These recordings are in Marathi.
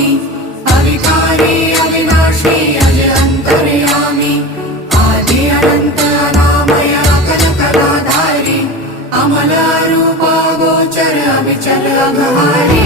स्वामी अविकारी अविनाशी अज अंतर्यामी आदि अनंत अनामय अकल कलाधारी अमल रूप गोचर अविचल अघहारी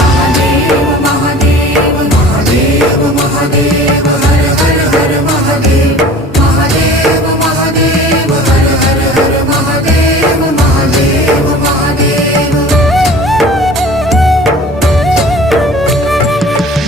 महादेव महादेव महादेव महादेव हर हर हर महादेव महादेव महादेव हर हर हर महादेव महादेव महादेव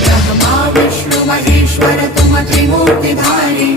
ब्रह्मा विष्णु महेश्वर तुम त्रिमूर्तिधारी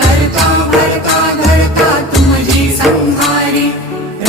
कर्ता भर्ता धर्ता तुम जी संहारी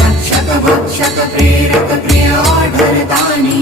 रक्षक भक्षक प्रेरक प्रिय आढरतानी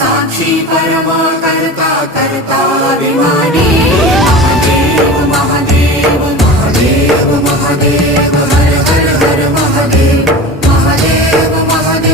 साक्षी परमा कर्ता कर्ता अभिमानी